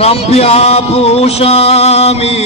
Trampia pushami,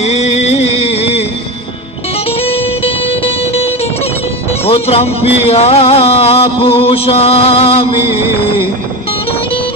o trampia pushami,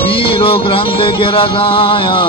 Piro grande che ragaya,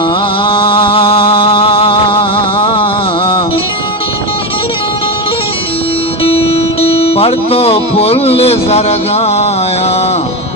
parto polle zaragaya.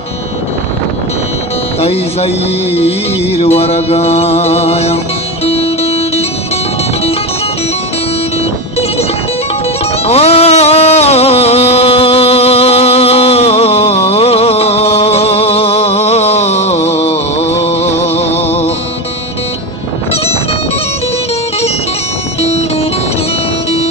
Zair waragaya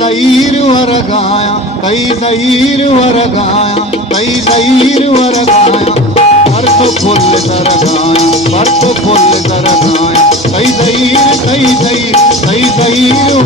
Zair waragaya Zair waragaya Zair waragaya Parto full zaragaya Parto full zaragaya Zair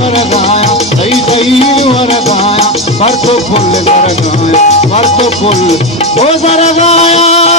waragaya Zair waragaya Parto full zaragaya Parto full o zaragaya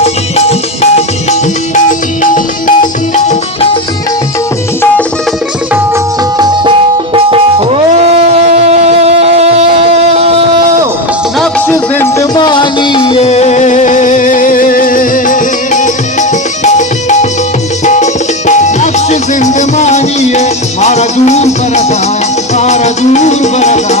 मारा दूर बरसाया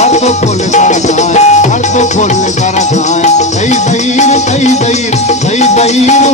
हर तो फुल बरसाया हर तो फुल बरसाया Zair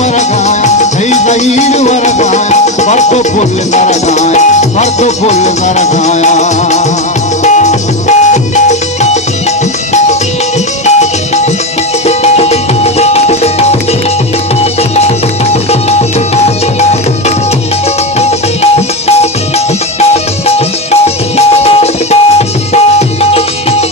waragaya Zair waragaya हर तो फुल बरसाया हर तो फुल बरसाया